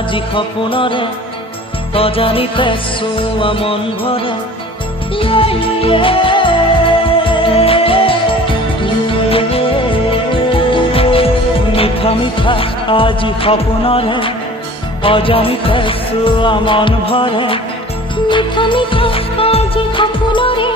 আজি সপোনৰে অজানিতে চোৱা মন ভৰে মিঠা মিঠা আজি সপোনৰে অজানিতে চোৱা মন ভৰে মিঠা মিঠা আজি সপোনৰে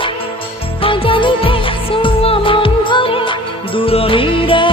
অজানিতে চোৱা মন ভৰে দূৰণিৰে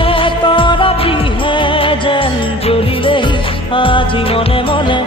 তৰা পিহে যেন জ্বলিলেহি আজি মনে মনে